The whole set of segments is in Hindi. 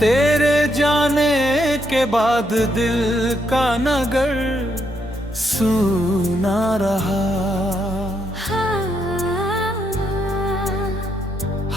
तेरे जाने के बाद दिल का नगर सुना रहा।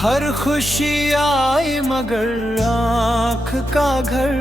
हर खुशी आई मगर आँख का घर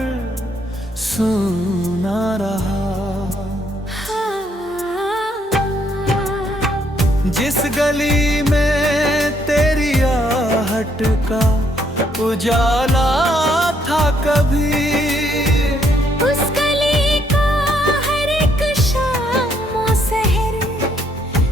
सुना रहा। जिस गली में तेरी आहट का उजाला था कभी, उस गली का हर एक शाम और सहर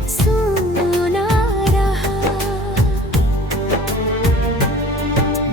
सुना रहा।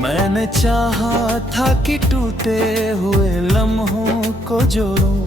मैंने चाहा था कि टूटे हुए लम्हों को जोड़ूं,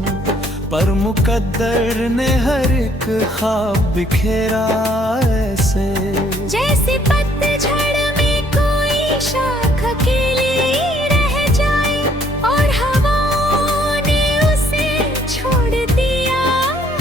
पर मुकद्दर ने हर एक ख्वाब बिखेरा ऐसे, जैसे पतझड़ में कोई शाख अकेली रह जाए और हवाओं ने उसे छोड़ दिया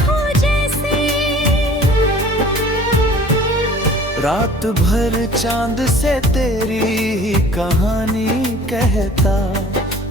हो जैसे। रात भर चांद से तेरी ही कहानी कहता,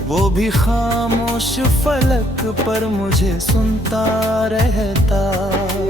वो भी खामोश फलक पर मुझे सुनता रहता।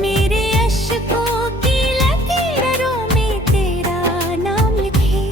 मेरे अश्कों की लकीरों में तेरा नाम लिखे,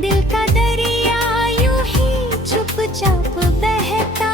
दिल का दरिया यूं ही चुपचाप बहता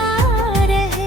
रहे।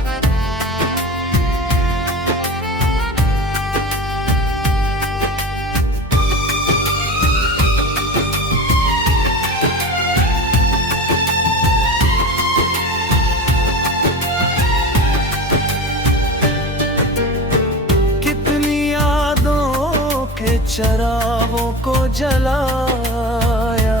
शराबों को जलाया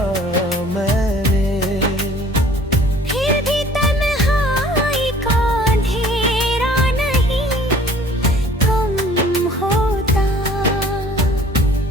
मैंने, फिर भी तन्हाई का अंधेरा नहीं कम होता।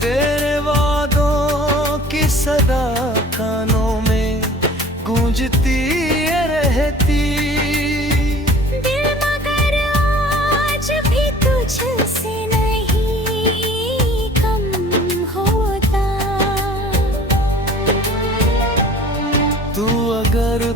तेरे वादों की सदा कानों में गूंजती रहती, दिल मगर आज भी तुझसे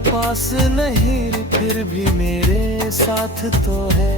पास नहीं फिर भी मेरे साथ तो है।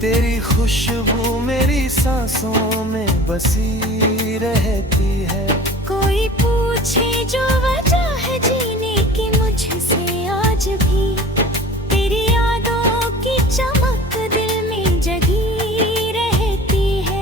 तेरी खुशबू मेरी सांसों में बसी रहती है। कोई पूछे जो वजह है जीने की मुझसे आज भी, तेरी यादों की चमक दिल में जगी रहती है।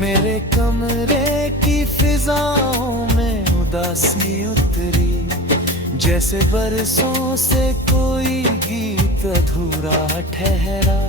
मेरे कमरे की फिजाओं में उदासी उतरी, जैसे बरसों से कोई गीत अधूरा ठहरा।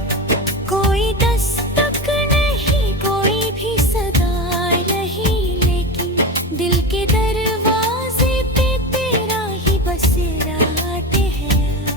कोई दस्तक नहीं, कोई भी सदा नहीं, लेकिन दिल के दरवाजे पे तेरा ही बसेरा ठहरा।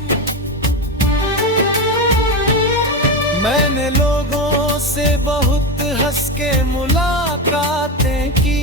मैंने लोगों से बहुत हंस के मुलाकातें की,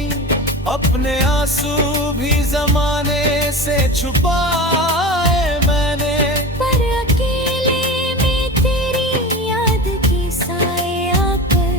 अपने आंसू भी जमाने से छुपाए मैंने। पर अकेले में तेरी याद के साए आकर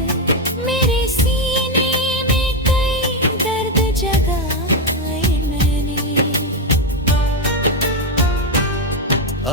मेरे सीने में कई दर्द जगाए मैंने।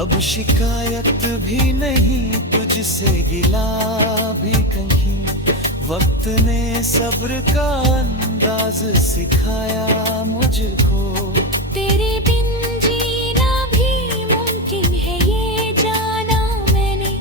अब शिकायत भी नहीं, तुझसे गिला भी कहीं। वक्त ने सब्र का अंदाज सिखाया मुझको, तेरे बिन जीना भी मुमकिन है ये जाना मैंने।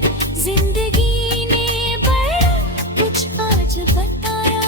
जिंदगी ने बड़ा कुछ आज बताया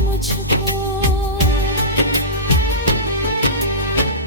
मुझको।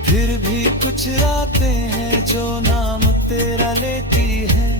फिर भी कुछ रातें हैं जो नाम तेरा लेती हैं,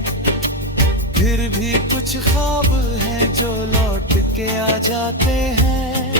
फिर भी कुछ ख्वाब हैं जो लौट के आ जाते हैं।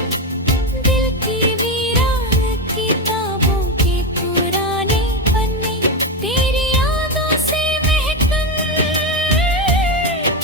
दिल की वीरान किताबों के पुराने पन्ने तेरी यादों से महकन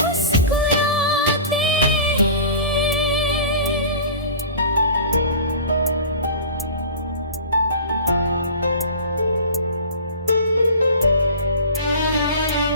मुस्कुराते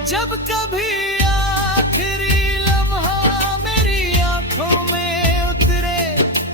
जब कभी आखिरी लम्हा मेरी आंखों में उतरे,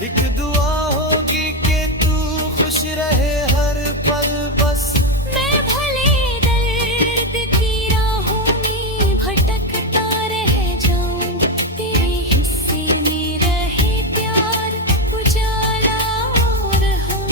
एक दुआ होगी कि तू खुश रहे हर पल बस। मैं भले दर्द की राहों में भटकता रह जाऊं, तेरे हिस्से में रहे प्यार उजाला और हम।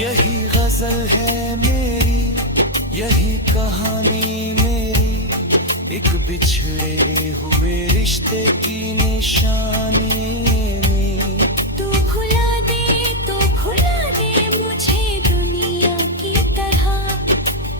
यही गजल है मेरी, यही कहानी मेरी, एक बिछड़े हुए रिश्ते की निशानी में। तू भुला दे मुझे दुनिया की तरह,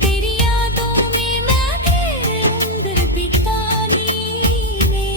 तेरी यादों में मैं तेरे उम्र बितानी में।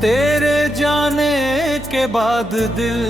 तेरे जाने के बाद दिल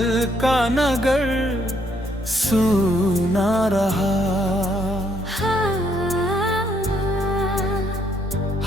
का नगर सुना रहा,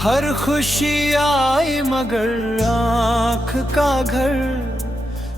हर खुशी आई मगर आँख का घर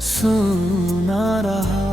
सुना रहा।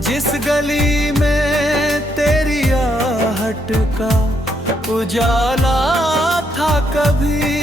जिस गली में तेरी आहट का उजाला था कभी,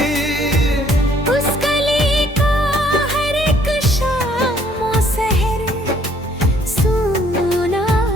उस गली का हर एक शाम और सहर सुना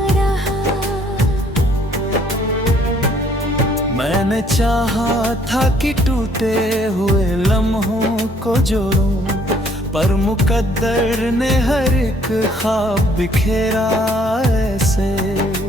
रहा। मैंने चाहा था कि टूटे हुए लम्हों को जोड़ूं, पर मुकद्दर ने हर एक ख्वाब बिखेरा ऐसे।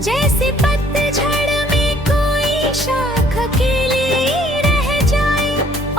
जैसे पतझड़ में कोई शाख अकेली रह जाए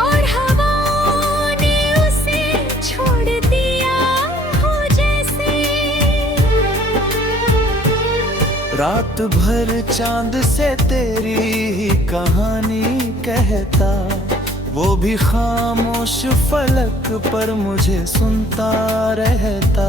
और हवाओं ने उसे छोड़ दिया हो जैसे। रात भर चांद से तेरी ही कहानी कहता, वो भी खामोश फलक पर मुझे सुनता रहता।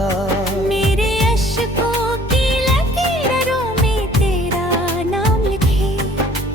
मेरे अश्कों की लकीरों में तेरा नाम लिखे,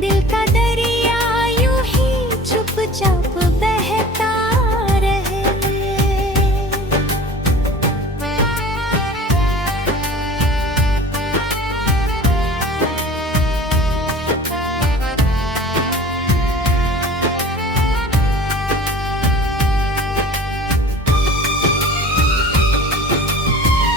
दिल का दरिया यूं ही चुपचाप बहता रहे।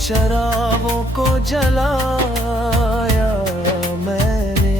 शराबों को जलाया मैंने,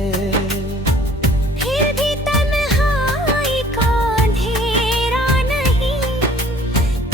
फिर भी तन्हाई का अंधेरा नहीं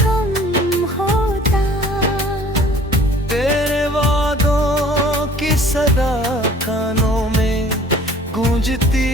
कम होता। तेरे वादों की सदा कानों में गूंजती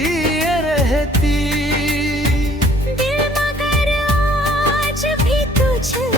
रहती, दिल मगर आज भी तुझसे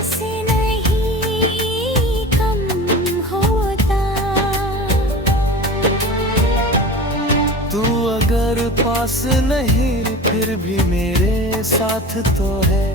पास नहीं फिर भी मेरे साथ तो है।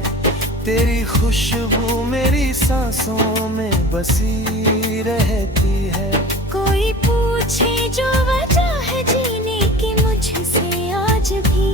तेरी खुशबू मेरी सांसों में बसी रहती है। कोई पूछे जो वजह है जीने की मुझसे आज भी,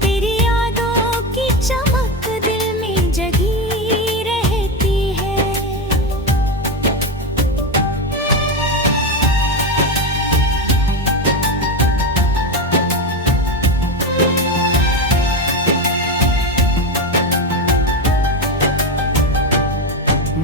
तेरी यादों की चमक दिल में जगी रहती है।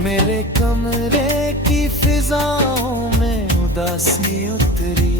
मेरे कमरे की फिजाओं में उदासी उतरी,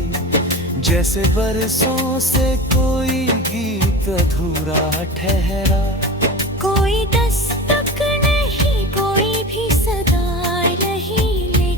जैसे बरसों से कोई गीत अधूरा ठहरा। कोई दस्तक नहीं, कोई भी सदा नहीं ले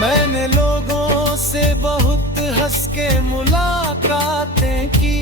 मैंने लोगों से बहुत हंस के मुलाकातें की,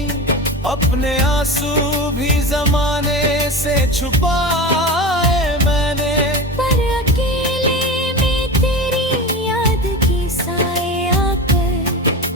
अपने आंसू भी जमाने से छुपाए मैंने। पर अकेले में तेरी याद की साए आकर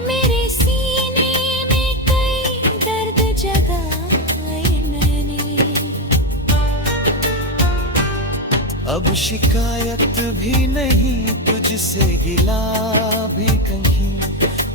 मेरे सीने में कई दर्द जगाए मैंने। अब शिकायत भी नहीं, तुझसे गिला भी कहीं,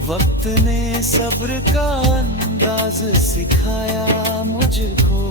वक्त ने सब्र का अंदाज सिखाया मुझको।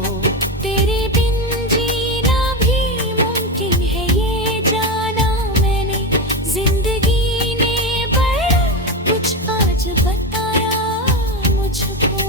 तेरे बिन जीना भी मुमकिन है ये जाना मैंने, जिंदगी ने बड़ा कुछ आज बताया मुझको।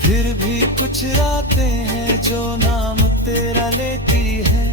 फिर भी कुछ रातें हैं जो नाम तेरा लेती है,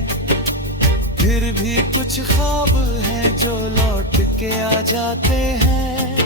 फिर भी कुछ ख्वाब हैं जो लौट के आ जाते हैं।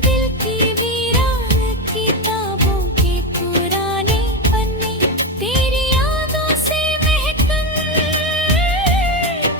दिल की वीरान किताबों के पुराने पन्ने तेरी यादों से महकन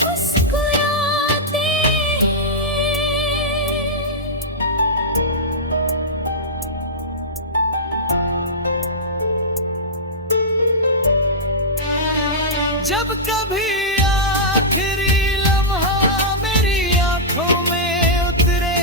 मुस्कुराते हैं। जब कभी आखिरी लम्हा मेरी आंखों में उतरे,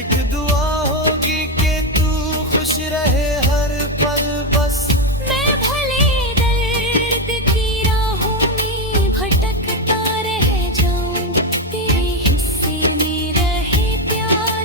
एक दुआ होगी कि तू खुश रहे हर पल बस। मैं भले दर्द की राहों में भटकता रह जाऊं, तेरे हिस्से में रहे प्यार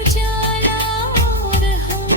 उजाला और हम।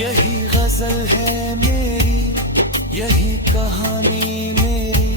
यही गजल है मेरी, यही कहानी मेरी,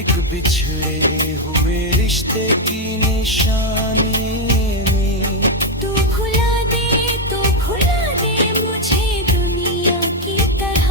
एक बिछड़े हुए रिश्ते की निशानी में। तू भुला दे मुझे दुनिया की तरह,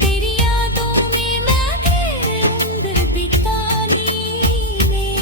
तेरी यादों में मैं गैर उम्र बिताने में।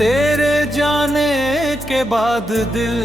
तेरे जाने के बाद दिल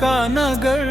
का नगर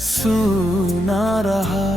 सुना रहा,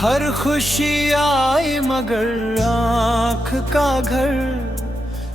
हर खुशी आई मगर आँख का घर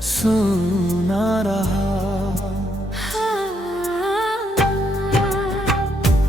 सुना रहा।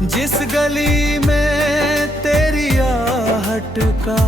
जिस गली में तेरी आहट का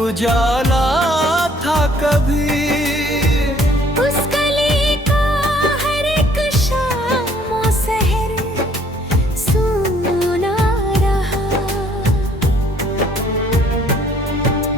उजाला था कभी, उस गली का हर एक शाम और सहर सुना रहा।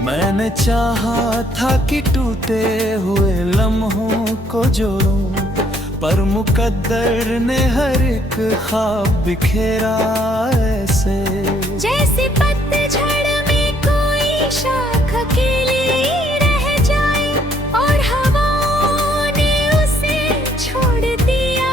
मैंने चाहा था कि टूटे हुए लम्हों को जोड़ूं, पर मुकद्दर ने हर एक ख्वाब बिखेरा ऐसे। जैसे पतझड़ में कोई शाख अकेली रह जाए और हवाओं ने उसे छोड़ दिया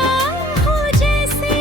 हो जैसे।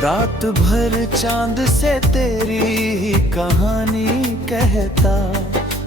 रात भर चांद से तेरी ही कहानी कहता,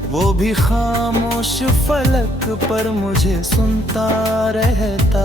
वो भी खामोश फलक पर मुझे सुनता रहता।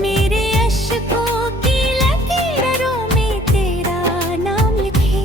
मेरे अश्कों की लकीरों में तेरा नाम लिखे,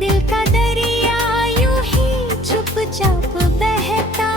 दिल का दरिया यूं ही चुपचाप बहता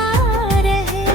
रहे।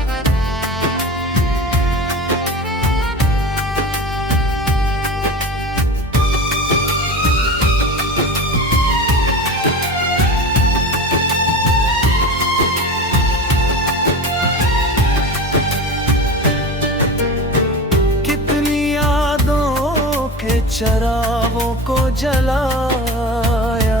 जलाया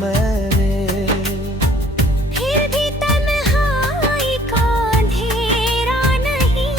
मैंने। फिर भी तन्हाई का अंधेरा नहीं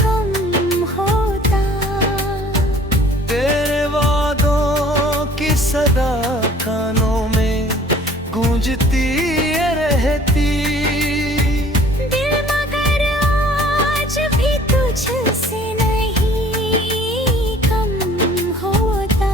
कम होता। तेरे वादों की सदा कानों में गूंजती रहती। दिल मगर आज भी तुझसे नहीं कम होता।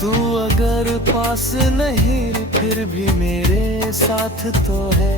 तू अगर पास नहीं फिर भी मेरे साथ तो है।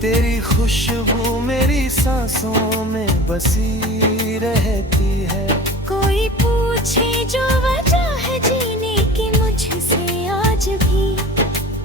तेरी खुशबू मेरी सांसों में बसी रहती है। कोई पूछे जो वजह है जीने की मुझसे आज भी।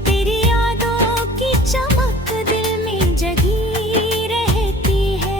तेरी यादों की चमक दिल में जगी रहती है।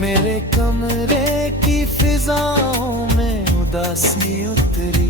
मेरे कमरे की फिजाओं में उदासी उतरी।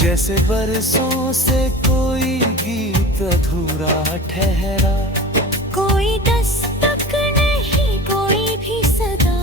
जैसे बरसों से कोई गीत अधूरा ठहरा। कोई दस्तक नहीं कोई भी सदा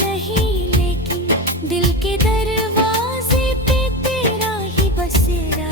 नहीं लेकिन दिल के दरवाजे पे तेरा ही बसेरा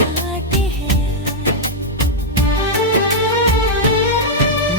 ठहरा।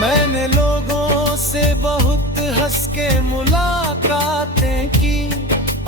मैंने लोगों से बहुत हंस के मुलाकातें की।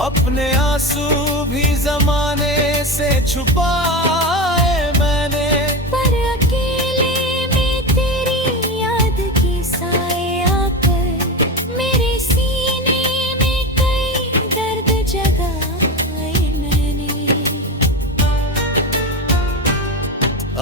अपने आंसू भी जमाने से छुपाए मैंने। पर अकेले में तेरी याद की साए आकर मेरे सीने में कई दर्द जगाए मैंने।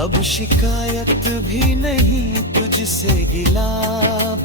अब शिकायत भी नहीं तुझसे गिला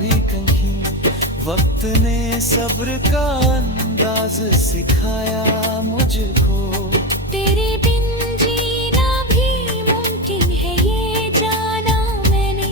भी कहीं। वक्त ने सब्र का अंदाज सिखाया मुझको। तेरे बिन जीना भी मुमकिन है ये जाना मैंने।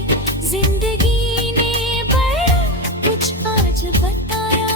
जिंदगी ने बड़ा कुछ आज बताया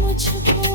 मुझको।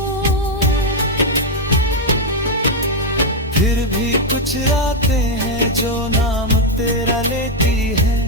फिर भी कुछ रातें हैं जो नाम तेरा लेती हैं।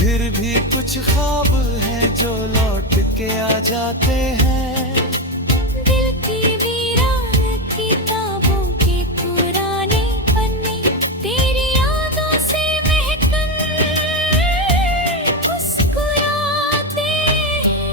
फिर भी कुछ ख्वाब हैं जो लौट के आ जाते हैं। दिल की वीरान किताबों के पुराने पन्ने तेरी यादों से महकन मुस्कुराते हैं।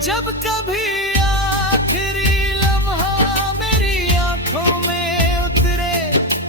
जब कभी आखिरी लम्हा मेरी आंखों में उतरे।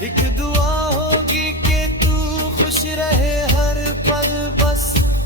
एक दुआ होगी कि तू खुश रहे हर पल बस।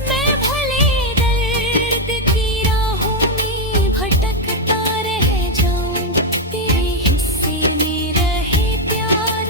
मैं भले दर्द की राहों में भटकता रह जाऊं। तेरे हिस्से में रहे प्यार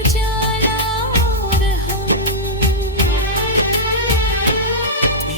उजाला और हम।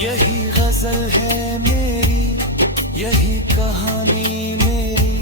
यही गजल है मेरी यही कहानी मेरी।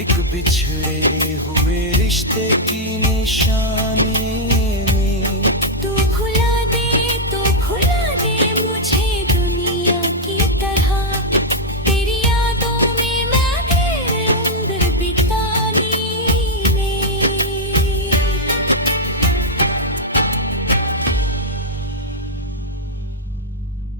एक बिछड़े हुए रिश्ते की निशानी में। तू भुला दे मुझे दुनिया की तरह। तेरी यादों में मैं फिर उम्र बितानी में।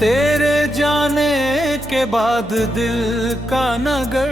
तेरे जाने के बाद दिल का नगर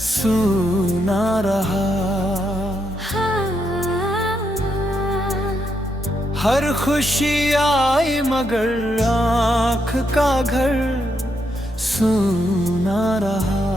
सुना रहा। हर खुशी आई मगर आँख का घर सुना रहा।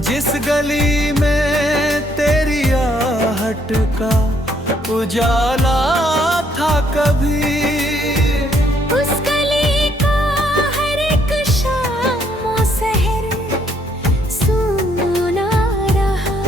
जिस गली में तेरी आहट घाट का उजाला था कभी। उस गली का हर एक शाम और शहर सुना रहा।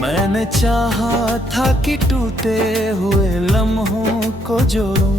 मैंने चाहा था कि टूटे हुए लम्हों को जोड़ूं,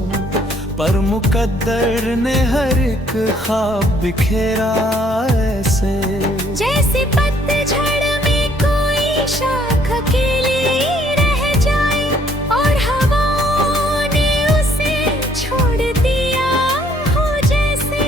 पर मुकद्दर ने हर एक ख्वाब बिखेरा ऐसे। जैसे पतझड़ में कोई शाख अकेली रह जाए और हवाओं ने उसे छोड़ दिया हो जैसे।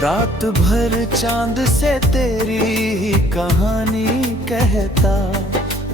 रात भर चांद से तेरी ही कहानी कहता,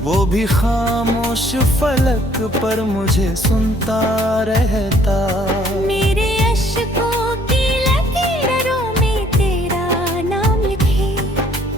वो भी खामोश फलक पर मुझे सुनता रहता। मेरे अश्कों की लकीरों में तेरा नाम लिखे,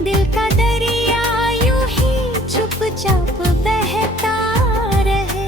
दिल का दरिया यूं ही चुपचाप बहता रहे।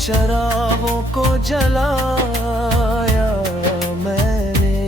शराबों को जलाया मैंने,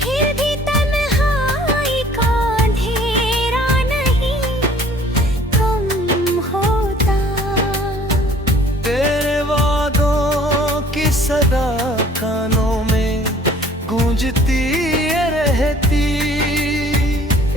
फिर भी तन्हाई का अंधेरा नहीं कम होता। तेरे वादों की सदा कानों में गूंजती रहती।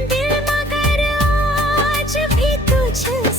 दिल मगर आज भी तुझसे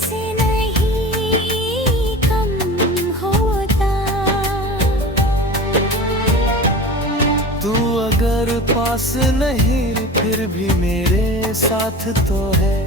पास नहीं फिर भी मेरे साथ तो है।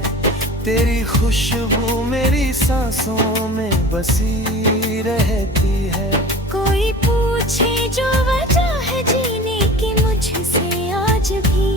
तेरी खुशबू मेरी सांसों में बसी रहती है। कोई पूछे जो वजह है जीने की मुझसे आज भी,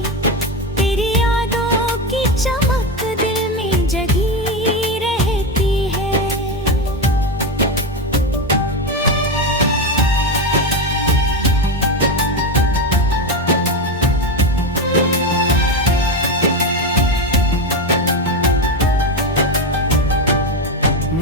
तेरी यादों की चमक दिल में जगी रहती है।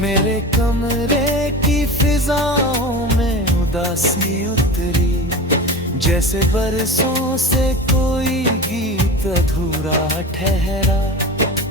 मेरे कमरे की फिजाओं में उदासी उतरी, जैसे बरसों से कोई गीत अधूरा ठहरा।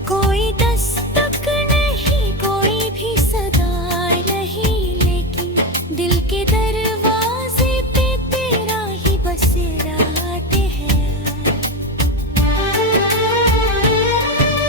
कोई दस्तक नहीं, कोई भी सदा नहीं, लेकिन दिल के दरवाजे पे तेरा ही बसेरा ठहरा।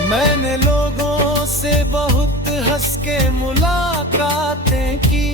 मैंने लोगों से बहुत हंस के मुलाकातें की,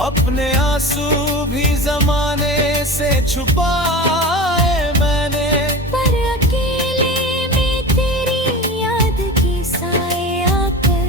अपने आंसू भी जमाने से छुपाए मैंने। पर अकेले में तेरी याद की साए आकर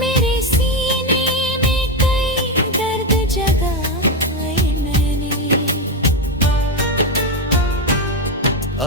मेरे सीने में कई दर्द जगाए मैंने।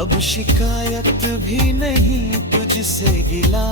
अब शिकायत भी नहीं, तुझसे गिला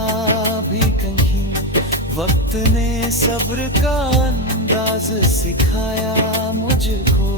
भी कहीं। वक्त ने सब्र का अंदाज सिखाया मुझको।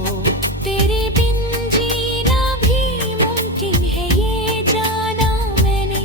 तेरे बिन जीना भी मुमकिन है ये जाना मैंने।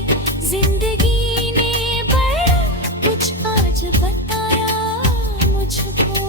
जिंदगी ने बड़ा कुछ आज बताया मुझको।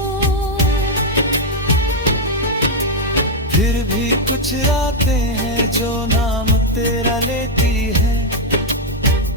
फिर भी कुछ रातें हैं जो नाम तेरा लेती हैं,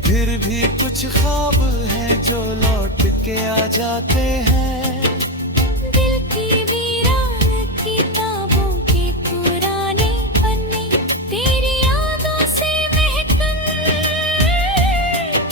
फिर भी कुछ ख्वाब हैं जो लौट के आ जाते हैं। दिल की वीरान किताबों के पुराने पन्ने तेरी यादों से महकन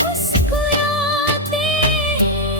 मुस्कुराते हैं।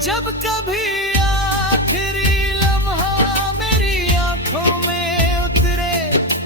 जब कभी आखिरी लम्हा मेरी आंखों में उतरे,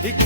एक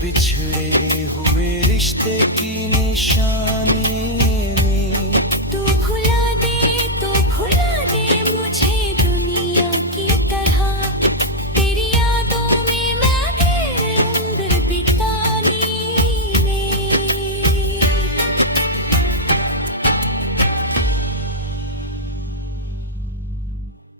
बिछड़े हुए रिश्ते की निशानी में। तू भुला दे मुझे दुनिया की तरह, तेरी यादों में मैं ढेर उम्र बितानी में।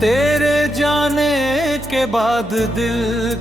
तेरे जाने के बाद दिल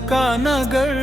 का नगर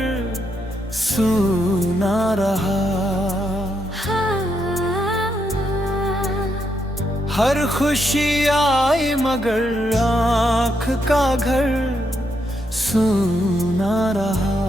सुना रहा। हर खुशी आई मगर आँख का घर सुना रहा।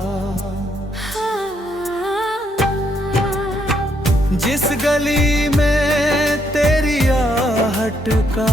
जिस गली में तेरी आहट का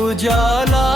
उजाला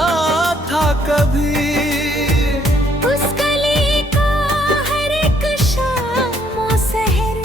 था कभी, उस गली का हर एक शाम और सहर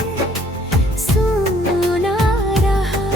सुना रहा।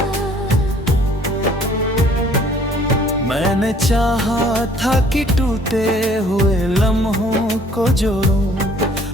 मैंने चाहा था कि टूटे हुए लम्हों को जोड़ूं,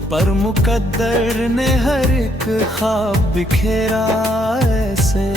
पर मुकद्दर ने हर एक ख्वाब बिखेरा ऐसे।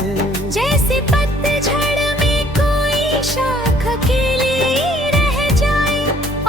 जैसे पतझड़ में कोई शाख अकेली रह जाए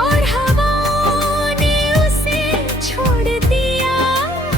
और हवाओं ने उसे छोड़ दिया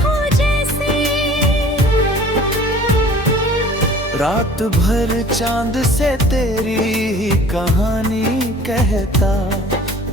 हो जैसे। रात भर चांद से तेरी ही कहानी कहता,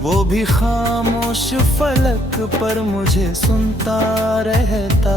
वो भी खामोश फलक पर मुझे सुनता रहता।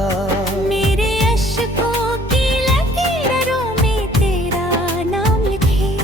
मेरे अश्कों की लकीरों में तेरा नाम लिखे,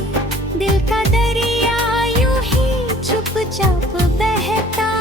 दिल का दरिया यूं ही चुपचाप बहता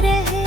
रहे।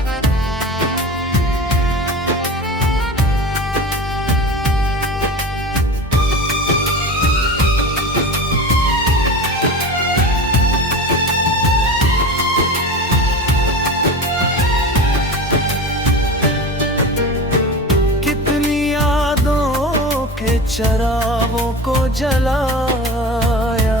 शराबों को जलाया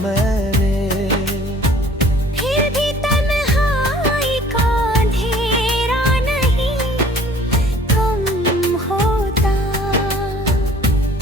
मैंने, फिर भी तन्हाई का अंधेरा नहीं कम होता।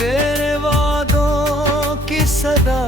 तेरे वादों की सदा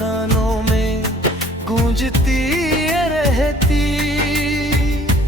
कानों में गूंजती रहती।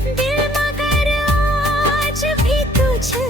दिल मगर आज भी तुझसे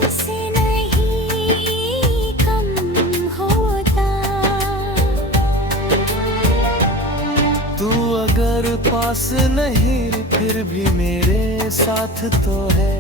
पास नहीं फिर भी मेरे साथ तो है।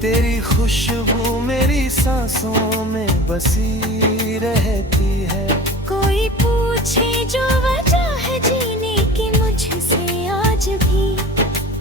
तेरी खुशबू मेरी सांसों में बसी रहती है। कोई पूछे जो वजह है जीने की मुझसे आज भी,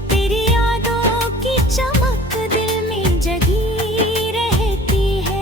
तेरी यादों की चमक दिल में जगी रहती है।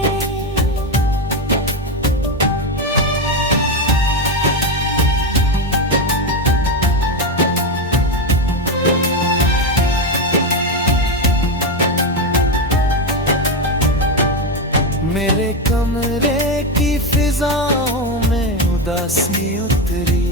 मेरे कमरे की फिजाओं में उदासी उतरी,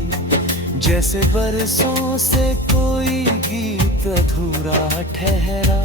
जैसे बरसों से कोई गीत अधूरा ठहरा।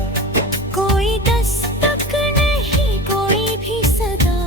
कोई दस्तक नहीं, कोई भी सदा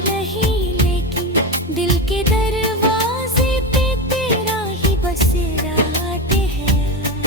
नहीं, लेकिन दिल के दरवाजे पे तेरा ही बसेरा ठहरा।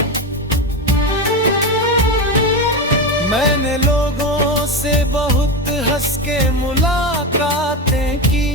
मैंने लोगों से बहुत हंस के मुलाकातें की,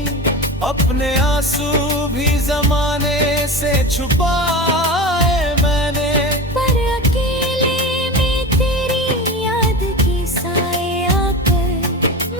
अपने आंसू भी जमाने से छुपाए मैंने। पर अकेले में तेरी याद के साए आकर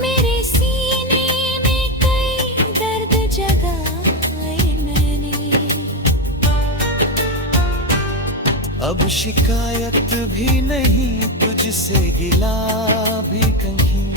मेरे सीने में कई दर्द जगाए मैंने। अब शिकायत भी नहीं तुझसे गिला भी कहीं,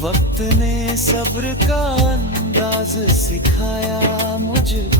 वक्त ने सब्र का अंदाज सिखाया मुझको।